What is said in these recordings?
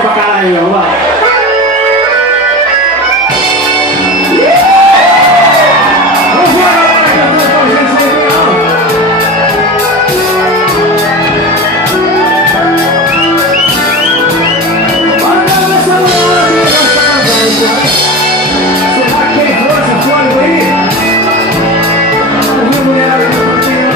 pra caralho, vamos lá.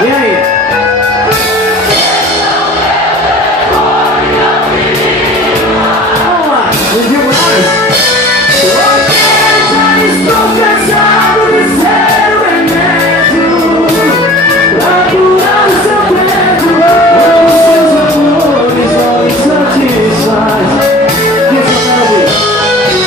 E aí? Vamos lá, não digo mais? Já estou cansado de ser o remédio pra curar o seu peito. Os seus amores não me satisfazem.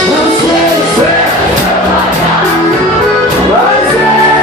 Não sei ser, mas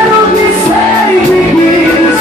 eu me sei de quis.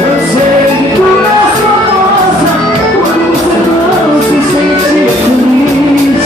Eu sei que tu és famosa quando você não se sente feliz.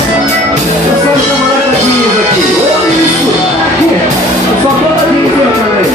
Eu sou o camarada Dias aqui. Olha isso, aqui. Eu sou toda Dias também.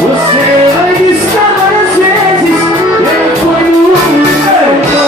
Você vai discar várias vezes. Quem foi o meu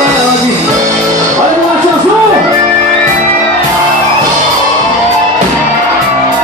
nome? Olha o macho azul.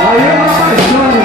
Aí eu não apaixono.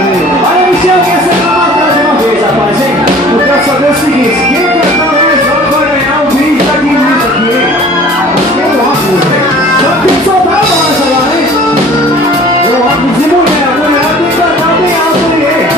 Olha, Michel, quer ser matar de uma vez, rapaz, hein? Eu quero saber o seguinte: quem cantar mais alto vai ganhar um vídeo da Guinness aqui, hein? Tem óculos, hein? Só tem que soltar a voz agora, hein? Tem óculos de mulher. A mulher tem que cantar bem alto ali, hein?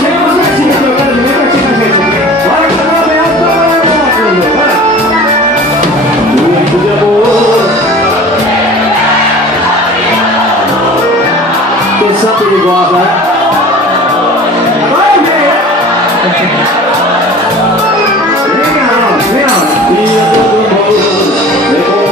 Chega mais pertinho aqui, eu quero ver pertinho a gente aqui. Bora cantar bem alto pra galera do óculos, velho. Bora! Muito de amor. Quem sabe ele gosta, né? Agora vem, né? Vem, ó. Dia todo mundo levou.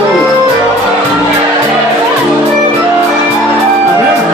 Tá vendo?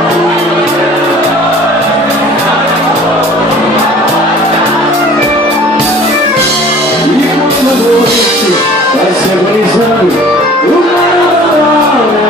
E quando a noite vai se agonizando, o mar adora.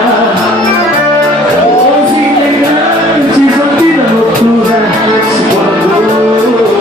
Os integrantes da vida noturna se quando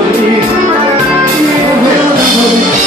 e eu vejo na noite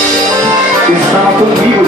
que estava comigo.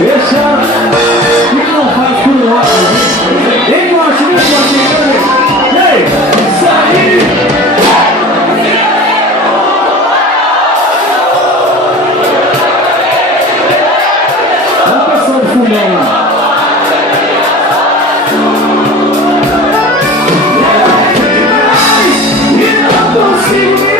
Deixa que não faz por nós.